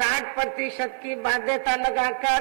60% की बाध्यता लगाकर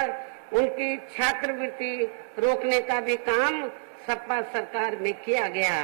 उनकी छात्रवृत्ति रोकने का भी काम सपा सरकार में किया गया।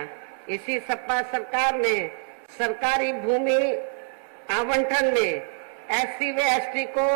इसी सपा सरकार ने सरकारी भूमि आवंटन में एससी व एसटी को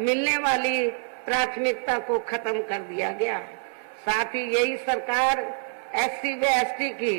मिलने वाली प्राथमिकता को खत्म कर दिया गया। साथ ही यही सरकार एससी व एसटी की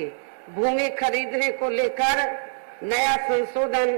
भूमि खरीदने को लेकर नया संशोधन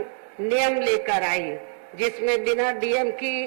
नियम लेकर आई, जिसमें बिना डीएम की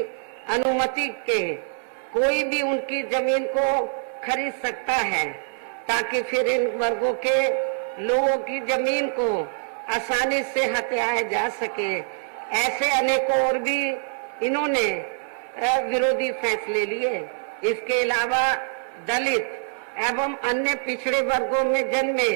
अनुमति के कोई भी उनकी जमीन को खरीद सकता है, ताकि फिर इन वर्गों के लोगों की जमीन को आसानी से हथियाया जा सके। ऐसे अनेकों और भी इन्होंने विरोधी फैसले लिए। इसके अलावा दलित एवं अन्य पिछड़े वर्गों में जन्मे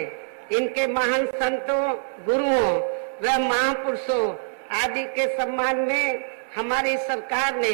इनके महान संतों, गुरुओं व महापुरुषों आदि के सम्मान में हमारी सरकार ने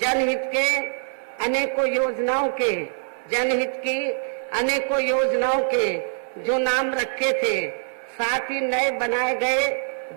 जनहित की अनेकों योजनाओं के जो नाम रखे थे, साथ ही नए बनाए गए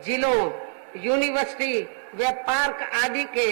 जिलों, यूनिवर्सिटी व पार्क आदि के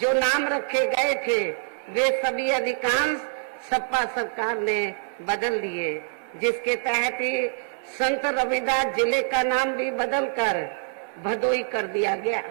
जो नाम रखे गए थे, वे सभी अधिकांश सपा सरकार ने बदल दिए, जिसके तहत ही संत रविदास जिले का नाम भी बदलकर भदोई कर दिया गया,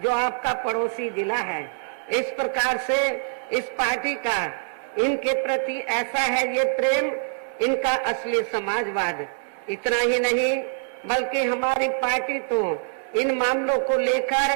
जो आपका पड़ोसी जिला है। इस प्रकार से इस पार्टी का इनके प्रति ऐसा है ये प्रेम, इनका असली समाजवाद। इतना ही नहीं बल्कि हमारी पार्टी तो इन मामलों को लेकर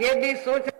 ये भी सोच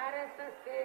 आरएसएस के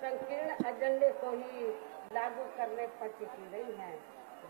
संकीर्ण एजेंडे को ही लागू करने पर टिकी रही है,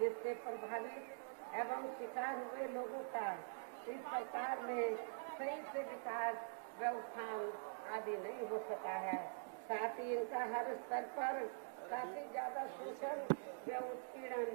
जिससे प्रभावित एवं शिकार हुए लोगों का इस सरकार में सही से विकास व उत्थान आदि नहीं हो सका है। साथ ही इनका हर स्तर पर काफी ज्यादा शोषण व उत्पीड़न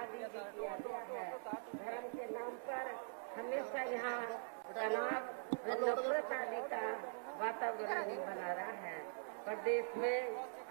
आदि भी किया गया है। धर्म के नाम पर हमेशा यहाँ तनाव व नफरत आदि का वातावरण बना रहा है। प्रदेश में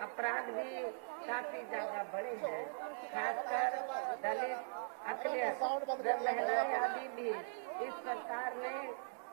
अपराध भी काफी ज्यादा बढ़े हैं, खासकर दलित, अखिलेश व महिलाएं आदि भी इस सरकार में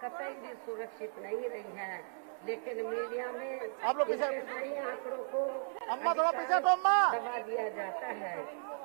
कतई भी सुरक्षित नहीं रही हैं। लेकिन मीडिया में सही आंकड़ों को दबा दिया जाता है।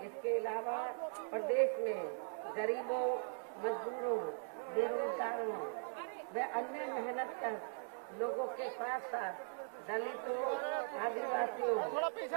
इसके अलावा प्रदेश में गरीबों, मजदूरों, बेरोजगारों व अन्य मेहनत कर लोगों के साथ साथ दलितों, आदिवासियों,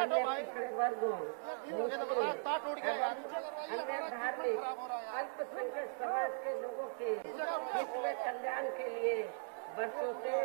अन्य पिछड़े वर्गों, मुस्लिम अन्य धार्मिक अल्पसंख्यक समाज के लोगों के हित में कल्याण के लिए वर्षों से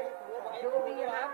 जो भी यहाँ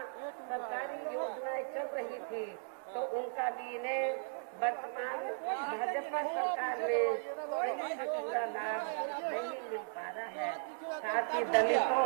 सरकारी योजनाएं चल रही थी, तो उनका भी इन्हें वर्तमान भाजपा सरकार में पूरा लाभ नहीं मिल पा रहा है। साथ ही दलितों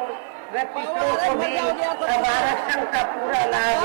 व पिछड़ों को भी आरक्षण का पूरा लाभ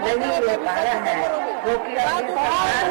नहीं मिल पा रहा है, क्योंकि वर्तमान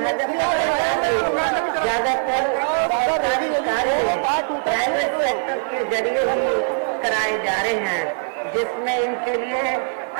भाजपा ज्यादातर कार्य प्राइवेट सेक्टर के जरिए ही कराए जा रहे हैं, जिसमें इनके लिए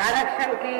आरक्षण की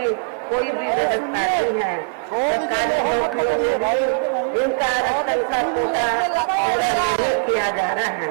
कोई भी व्यवस्था नहीं है। सरकारी नौकरियों में भी इनका आरक्षण का कोटा पूरा नहीं किया जा रहा है।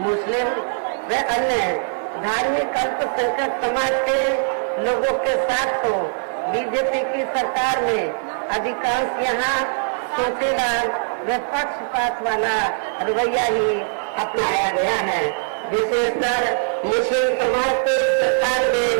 मुस्लिम व अन्य धार्मिक अल्पसंख्यक समाज के लोगों के साथ तो बीजेपी की सरकार में अधिकांश यहाँ सोचेगा व पक्षपात वाला रवैया ही अपनाया गया है। विशेषकर मुस्लिम समाज को सरकार में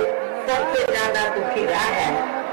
सबसे ज्यादा दुखी रहा है।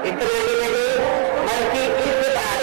इतना ही नहीं बल्कि इस बार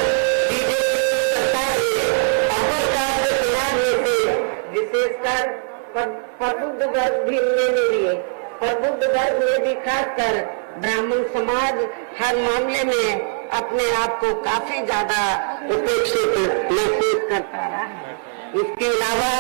खासकर ब्राह्मण समाज हर मामले में अपने आप को काफी ज्यादा उपेक्षित महसूस करता रहा है। इसके अलावा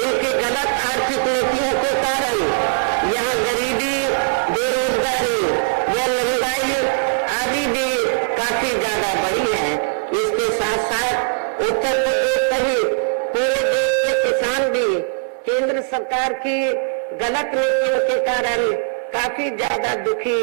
इनके गलत आर्थिक नीतियों के कारण यहाँ गरीबी, बेरोजगारी व महंगाई आदि भी काफी ज्यादा बढ़ी है। इसके साथ साथ उत्तर प्रदेश सहित पूरे देश के किसान भी केंद्र सरकार की गलत नीतियों के कारण काफी ज्यादा दुखी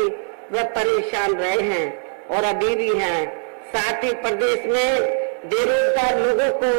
व परेशान रहे हैं और अभी भी हैं। साथ ही प्रदेश में बेरोजगार लोगों को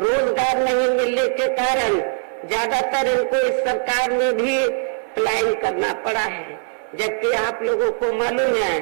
रोजगार नहीं मिलने के कारण ज्यादातर इनको इस सरकार में भी पलायन करना पड़ा है। जबकि आप लोगों को मालूम है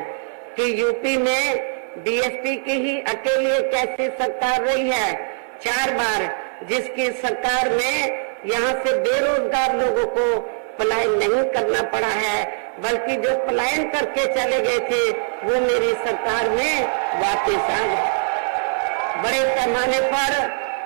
कि यूपी में बीएसपी की ही अकेली एक ऐसी सरकार रही है 4 बार, जिसकी सरकार में यहाँ से बेरोजगार लोगों को पलायन नहीं करना पड़ा है, बल्कि जो पलायन करके चले गए थे वो मेरी सरकार में वापस आ गए। बड़े पैमाने पर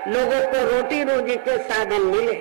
लोगों को रोटी रोजी के साधन मिले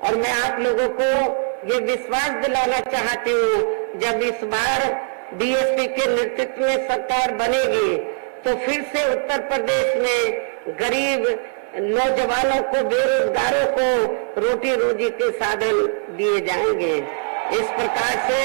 और मैं आप लोगों को ये विश्वास दिलाना चाहती हूँ, जब इस बार बीएसपी के नेतृत्व में सरकार बनेगी तो फिर से उत्तर प्रदेश में गरीब नौजवानों को, बेरोजगारों को रोटी रोजी के साधन दिए जाएंगे। इस प्रकार से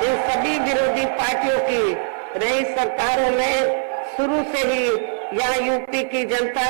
इन सभी विरोधी पार्टियों की रही सरकारों में शुरू से ही यहाँ यूपी की जनता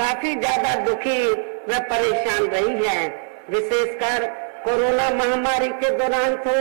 काफी ज्यादा दुखी व परेशान रही है। विशेषकर कोरोना महामारी के दौरान तो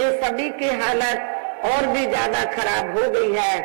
इन सभी की हालत और भी ज्यादा खराब हो गई है।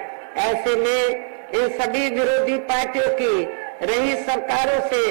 ऐसे में इन सभी विरोधी पार्टियों की रही सरकारों से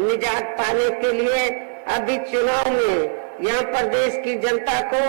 निजात पाने के लिए अभी चुनाव में यहाँ प्रदेश की जनता को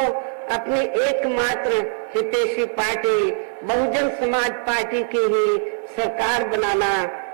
अपनी एकमात्र हितैषी पार्टी बहुजन समाज पार्टी की ही सरकार बनाना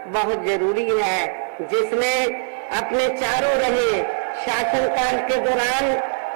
बहुत जरूरी है, जिसमें अपने चारों रहे शासनकाल के दौरान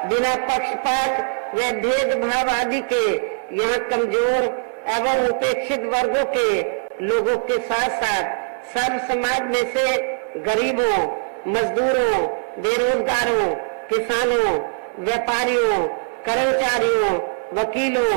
बिना पक्षपात व भेदभाव आदि के यहाँ कमजोर एवं उपेक्षित वर्गों के लोगों के साथ साथ सर्व समाज में से गरीबों, मजदूरों, बेरोजगारों, किसानों, व्यापारियों, कर्मचारियों, वकीलों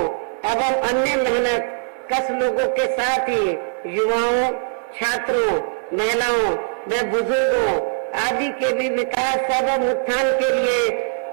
एवं अन्य मेहनत कश लोगों के साथ ही युवाओं, छात्रों, महिलाओं व बुजुर्गों आदि के भी विकास एवं उत्थान के लिए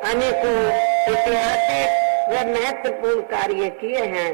अनेकों ऐतिहासिक व महत्वपूर्ण कार्य किए हैं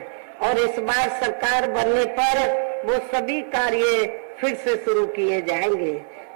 और इस बार सरकार बनने पर वो सभी कार्य फिर से शुरू किए जाएंगे।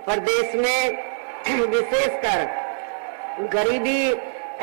प्रदेश में विशेषकर गरीबी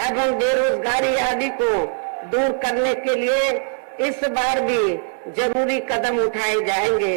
एवं बेरोजगारी आदि को दूर करने के लिए इस बार भी जरूरी कदम उठाए जाएंगे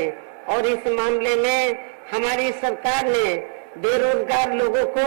और इस मामले में हमारी सरकार ने बेरोजगार लोगों को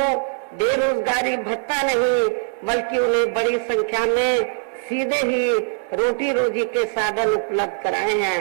बेरोजगारी भत्ता नहीं बल्कि उन्हें बड़ी संख्या में सीधे ही रोटी रोजी के साधन उपलब्ध कराए हैं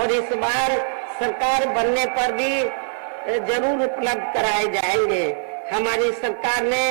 और इस बार सरकार बनने पर भी जरूर उपलब्ध कराए जाएंगे। हमारी सरकार ने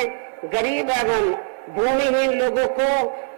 गरीब एवं भूमिहीन लोगों को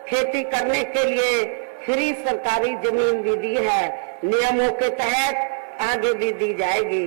खेती करने के लिए फ्री सरकारी जमीन भी दी है, नियमों के तहत आगे भी दी जाएगी।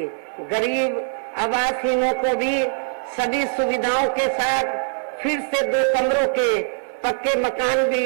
गरीब आवासहीनों को भी सभी सुविधाओं के साथ फिर से 2 कमरों के पक्के मकान भी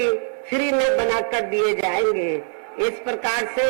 फ्री में बनाकर दिए जाएंगे। इस प्रकार से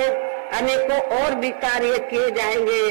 अनेकों और भी कार्य किए जाएंगे।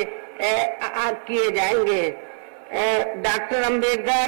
डॉक्टर अंबेडकर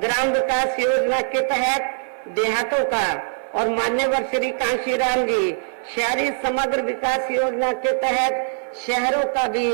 ग्राम विकास योजना के तहत देहातों का और मान्यवर श्री कांशीराम जी शहरी समग्र विकास योजना के तहत शहरों का भी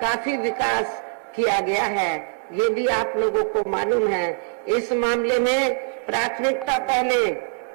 काफी विकास किया गया है, ये भी आप लोगों को मालूम है। इस मामले में प्राथमिकता पहले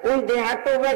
उन देहातों व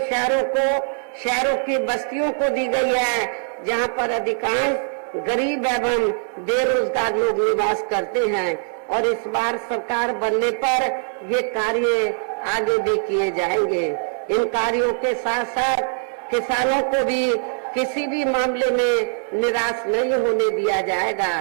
शहरों की बस्तियों को दी गई है जहां पर अधिकांश गरीब एवं बेरोजगार लोग निवास करते हैं और इस बार सरकार बनने पर ये कार्य आगे भी किए जाएंगे। इन कार्यों के साथ साथ किसानों को भी किसी भी मामले में निराश नहीं होने दिया जाएगा।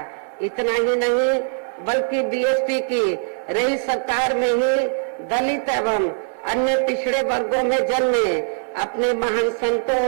इतना ही नहीं बल्कि बीएसपी की रही सरकार में ही दलित एवं अन्य पिछड़े वर्गों में जन्मे अपने महान संतों,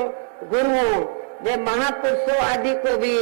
गुरुओं व महापुरुषों आदि को भी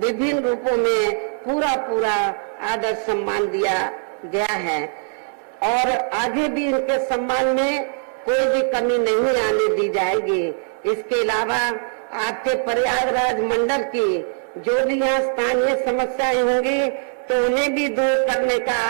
विभिन्न रूपों में पूरा आदर सम्मान दिया गया है और आगे भी इनके सम्मान में कोई भी कमी नहीं आने दी जाएगी। इसके अलावा आपके प्रयागराज मंडल की जो भी यहाँ स्थानीय समस्याएं होंगी तो उन्हें भी दूर करने का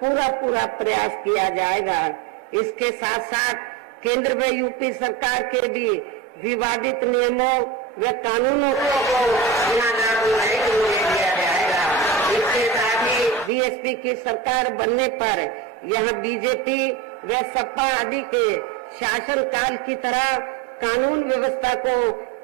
पूरा प्रयास किया जाएगा। इसके साथ साथ केंद्र व यूपी सरकार के भी विवादित नियमों व कानूनों को यहाँ लागू नहीं किया जाएगा। इसके साथ ही बीएसपी की सरकार बनने पर यहाँ बीजेपी व सपा आदि के शासन काल की तरह कानून व्यवस्था को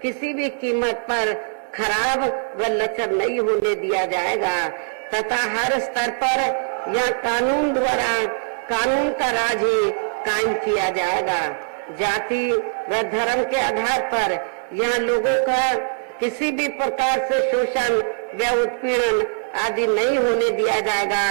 किसी भी कीमत पर खराब व लचर नहीं होने दिया जाएगा तथा हर स्तर पर यह कानून द्वारा कानून का राज ही कायम किया जाएगा। जाति व धर्म के आधार पर यह लोगों का किसी भी प्रकार से शोषण व उत्पीड़न आदि नहीं होने दिया जाएगा,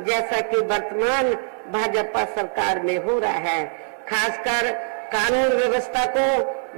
जैसा कि वर्तमान भाजपा सरकार में हो रहा है। खासकर कानून व्यवस्था को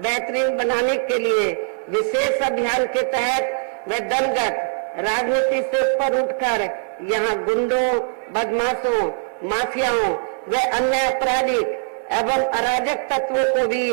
बेहतरीन बनाने के लिए विशेष अभियान के तहत व दलगत राजनीति से ऊपर उठकर यहाँ गुंडों, बदमाशों, माफियाओं व अन्य आपराधिक एवं अराजक तत्वों को भी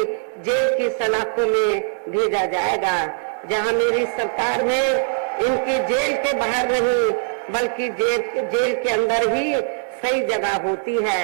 जेल की सलाखों में भेजा जाएगा। जहाँ मेरी सरकार में इनकी जेल के बाहर नहीं बल्कि जेल के अंदर ही सही जगह होती है।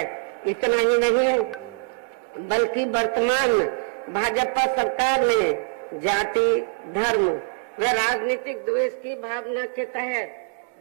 इतना ही नहीं बल्कि वर्तमान भाजपा सरकार ने जाति, धर्म व राजनीतिक द्वेष की भावना के तहत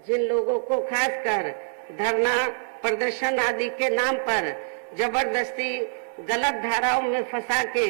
जिन लोगों को खासकर धरना प्रदर्शन आदि के नाम पर जबरदस्ती गलत धाराओं में फंसा के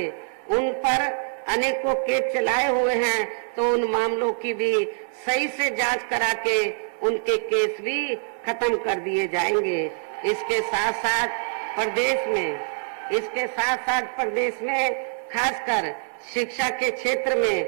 उन पर अनेकों केस चलाए हुए हैं, तो उन मामलों की भी सही से जांच करा के उनके केस भी खत्म कर दिए जाएंगे। इसके साथ साथ प्रदेश में खासकर शिक्षा के क्षेत्र में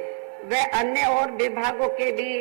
व अन्य और विभागों के भी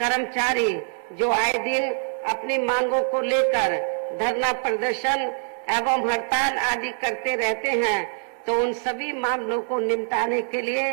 कर्मचारी जो आए दिन अपनी मांगों को लेकर धरना प्रदर्शन एवं हड़ताल आदि करते रहते हैं, तो उन सभी मामलों को निपटाने के लिए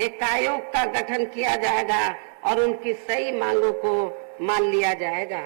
एक आयोग का गठन किया जाएगा और उनकी सही मांगों को मान लिया जाएगा,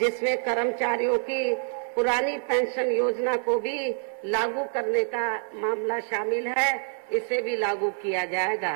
जिसमें कर्मचारियों की पुरानी पेंशन योजना को भी लागू करने का मामला शामिल है, इसे भी लागू किया जाएगा।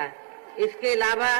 इसके अलावा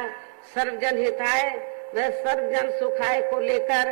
सर्वजन हिताय व सर्वजन सुखाय को लेकर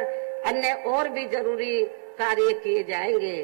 अन्य और भी जरूरी कार्य किए जाएंगे,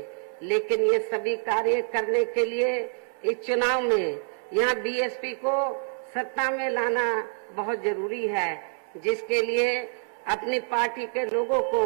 लेकिन ये सभी कार्य करने के लिए इस चुनाव में यहाँ बीएसपी को सत्ता में लाना बहुत जरूरी है, जिसके लिए अपनी पार्टी के लोगों को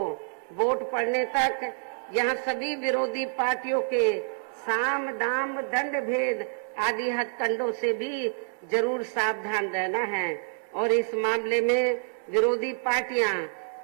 वोट पड़ने तक यहाँ सभी विरोधी पार्टियों के साम दाम दंड भेद आदि हथकंडों से भी जरूर सावधान रहना है। और इस मामले में विरोधी पार्टियां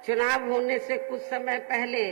चुनाव होने से कुछ समय पहले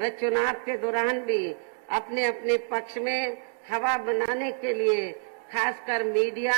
व चुनाव के दौरान भी अपने अपने पक्ष में हवा बनाने के लिए खासकर मीडिया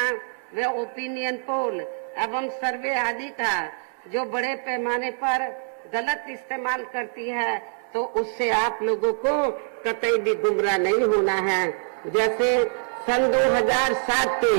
व ओपिनियन पोल एवं सर्वे आदि का जो बड़े पैमाने पर गलत इस्तेमाल करती है, तो उससे आप लोगों को कतई भी गुमराह नहीं होना है। जैसे सन 2007 के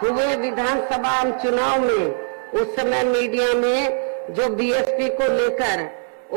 हुए विधानसभा चुनाव में उस समय मीडिया में जो बीएसपी को लेकर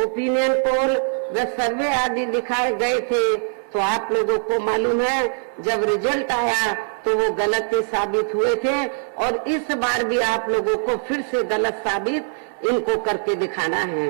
ओपिनियन पोल व सर्वे आदि दिखाए गए थे, तो आप लोगों को मालूम है जब रिजल्ट आया तो वो गलत ही साबित हुए थे, और इस बार भी आप लोगों को फिर से गलत साबित इनको करके दिखाना है।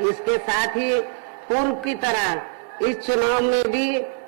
इसके साथ ही पूर्व की तरह इस चुनाव में भी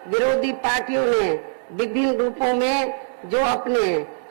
विरोधी पार्टियों ने विभिन्न रूपों में जो अपने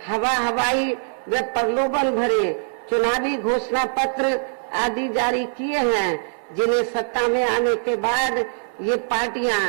हवाई व प्रलोभन भरे चुनावी घोषणा पत्र आदि जारी किए हैं, जिन्हें सत्ता में आने के बाद ये पार्टियां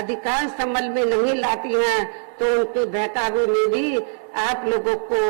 अधिकांश अमल में नहीं लाती हैं, तो उनके बहकावे में भी आप लोगों को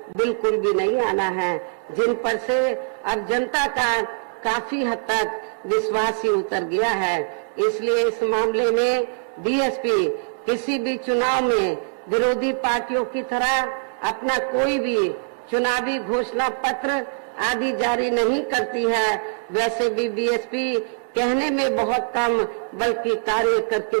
बिल्कुल भी नहीं आना है, जिन पर से अब जनता का काफी हद तक विश्वास ही उतर गया है। इसलिए इस मामले में बीएसपी किसी भी चुनाव में विरोधी पार्टियों की तरह अपना कोई भी चुनावी घोषणा पत्र आदि जारी नहीं करती है। वैसे भी बीएसपी कहने में बहुत कम बल्कि कार्य करके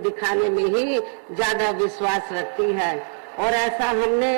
दिखाने में ही ज्यादा विश्वास रखती है, और ऐसा हमने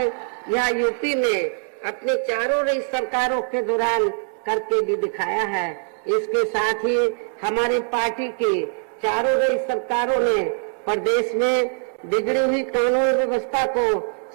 यहाँ यूपी में अपनी चारों रही सरकारों के दौरान करके भी दिखाया है। इसके साथ ही हमारी पार्टी की चारों रही सरकारों ने प्रदेश में बिगड़ी हुई कानून व्यवस्था को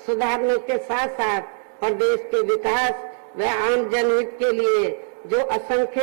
सुधारने के साथ साथ प्रदेश के विकास व आम जनहित के लिए जो असंख्य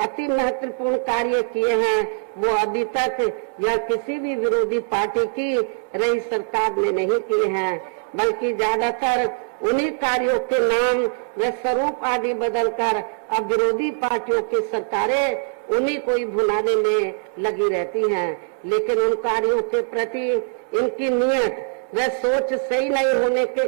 अति महत्वपूर्ण कार्य किए हैं वो अभी तक या किसी भी विरोधी पार्टी की रही सरकार ने नहीं किए हैं, बल्कि ज्यादातर उन्हीं कार्यों के नाम व स्वरूप आदि बदलकर अब विरोधी पार्टियों की सरकारें उन्हीं को ही भुनाने में लगी रहती हैं। लेकिन उन कार्यों के प्रति इनकी नियत व सोच सही नहीं होने के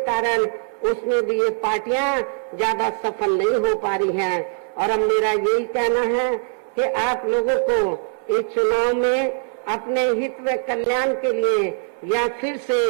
कारण उसमें भी ये पार्टियां ज्यादा सफल नहीं हो पा रही हैं। और अब मेरा यही कहना है कि आप लोगों को इस चुनाव में अपने हित व कल्याण के लिए या फिर से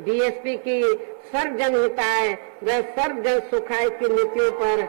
बीएसपी की सर्व जनहिताय व सर्व जन सुखाय की नीतियों पर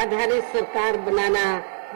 आधारित सरकार बनाना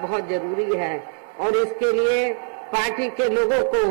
बहुत जरूरी है। और इसके लिए पार्टी के लोगों को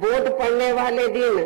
वोट पड़ने वाले दिन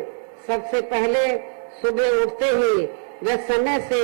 सबसे पहले सुबह उठते ही व समय से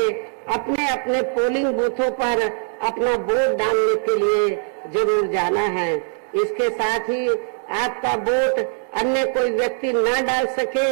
अपने अपने पोलिंग बूथों पर अपना वोट डालने के लिए जरूर जाना है। इसके साथ ही आपका वोट अन्य कोई व्यक्ति न डाल सके,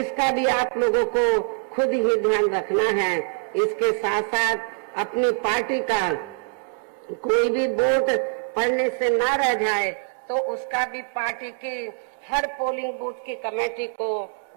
इसका भी आप लोगों को खुद ही ध्यान रखना है। इसके साथ साथ अपनी पार्टी का कोई भी वोट पड़ने से ना रह जाए तो उसका भी पार्टी की हर पोलिंग बूथ की कमेटी को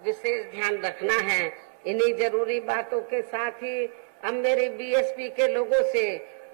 विशेष ध्यान रखना है। इन्हीं जरूरी बातों के साथ ही अब मेरी बीएसपी के लोगों से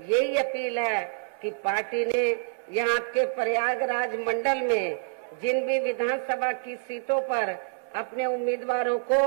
यही अपील है कि पार्टी ने यहाँ के प्रयागराज मंडल में जिन भी विधानसभा की सीटों पर अपने उम्मीदवारों को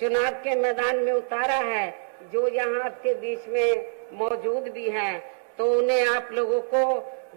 चुनाव के मैदान में उतारा है, जो यहाँ आपके बीच में मौजूद भी हैं, तो उन्हें आप लोगों को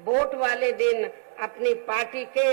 वोट वाले दिन अपनी पार्टी के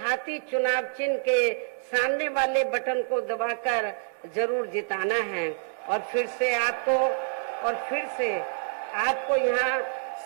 हाथी चुनाव चिन्ह के सामने वाले बटन को दबाकर जरूर जिताना है। और फिर से आपको यहाँ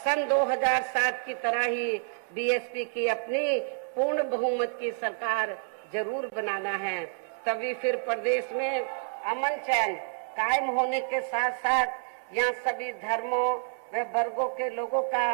सन 2007 की तरह ही बीएसपी की अपनी पूर्ण बहुमत की सरकार जरूर बनाना है। तभी फिर प्रदेश में अमन चैन कायम होने के साथ साथ यहाँ सभी धर्मों व वर्गों के लोगों का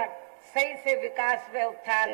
सही से विकास व उत्थान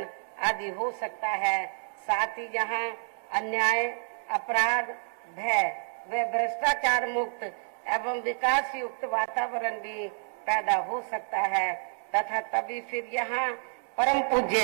आदि हो सकता है। साथ ही यहाँ अन्याय, अपराध, भय व भ्रष्टाचार मुक्त एवं विकास युक्त वातावरण भी पैदा हो सकता है तथा तभी फिर यहाँ परम पूज्य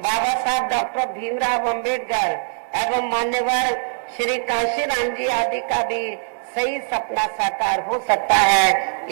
बाबा साहब डॉक्टर भीमराव अंबेडकर एवं मान्यवर श्री कांशीराम जी आदि का भी सही सपना साकार हो सकता है।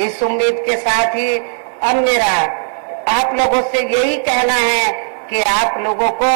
इस उम्मीद के साथ ही अब मेरा आप लोगों से यही कहना है कि आप लोगों को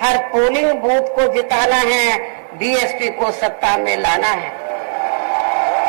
हर पोलिंग बूथ को जिताना है, बीएसपी को सत्ता में लाना है।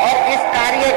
और इस कार्य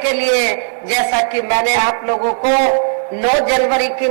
के लिए जैसा कि मैंने आप लोगों को 9 जनवरी की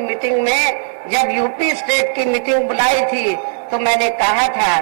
मीटिंग में जब यूपी स्टेट की मीटिंग बुलाई थी तो मैंने कहा था,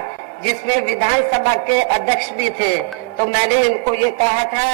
जिसमें विधानसभा के अध्यक्ष भी थे, तो मैंने इनको ये कहा था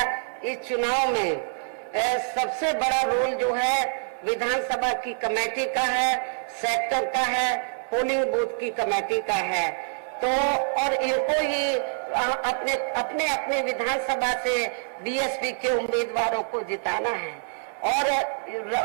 इस चुनाव में सबसे बड़ा रोल जो है विधानसभा की कमेटी का है, सेक्टर का है, पोलिंग बूथ की कमेटी का है। तो और इनको ही अपने विधानसभा से बीएसपी के उम्मीदवारों को जिताना है। और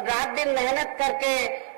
रात दिन मेहनत करके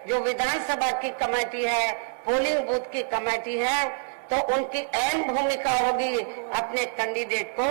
जो विधानसभा की कमेटी है, पोलिंग बूथ की कमेटी है, तो उनकी अहम भूमिका होगी अपने कैंडिडेट को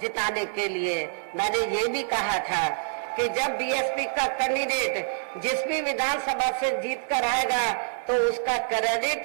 जिताने के लिए। मैंने ये भी कहा था कि जब बीएसपी का कैंडिडेट जिस भी विधानसभा से जीत कर आएगा तो उसका क्रेडिट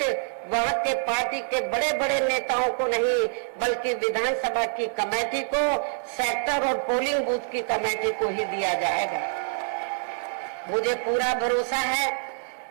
वहाँ के पार्टी के बड़े बड़े नेताओं को नहीं बल्कि विधानसभा की कमेटी को, सेक्टर और पोलिंग बूथ की कमेटी को ही दिया जाएगा। मुझे पूरा भरोसा है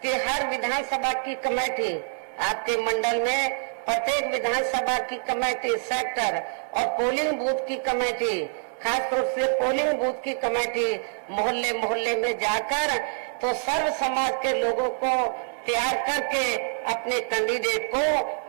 कि हर विधानसभा की कमेटी आपके मंडल में, प्रत्येक विधानसभा की कमेटी, सेक्टर और पोलिंग बूथ की कमेटी, खासतौर से पोलिंग बूथ की कमेटी मोहल्ले मोहल्ले में जाकर तो सर्व समाज के लोगों को तैयार करके अपने कैंडिडेट को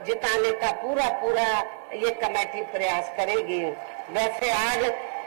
जिताने का पूरा ये कमेटी प्रयास करेगी। वैसे आज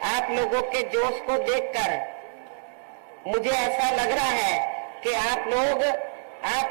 आप लोगों के जोश को देखकर मुझे ऐसा लग रहा है कि आप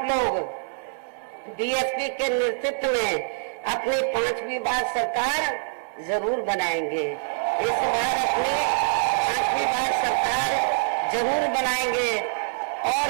लोग बीएसपी के नेतृत्व में अपनी 5वीं बार सरकार जरूर बनाएंगे। इस बार अपनी 5वीं बार सरकार जरूर बनाएंगे और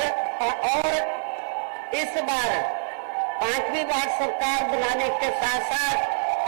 इस बार 5वीं बार सरकार बनाने के साथ साथ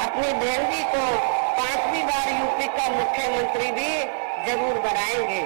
अपनी बहन जी को 5वीं बार यूपी का मुख्यमंत्री भी जरूर बनाएंगे।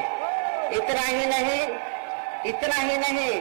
इतना ही नहीं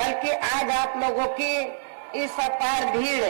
बल्कि आज आप लोगों की इस अपार भीड़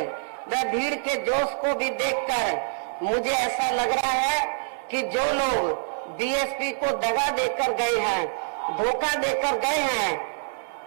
व भीड़ के जोश को भी देखकर मुझे ऐसा लग रहा है कि जो लोग बीएसपी को दगा देकर गए हैं, धोखा देकर गए हैं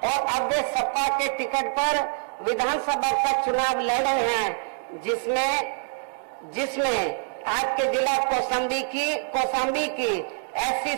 और अब वे सपा के टिकट पर विधानसभा का चुनाव लड़ रहे हैं, जिसमें आज के जिला कौशाम्बी की ऐसी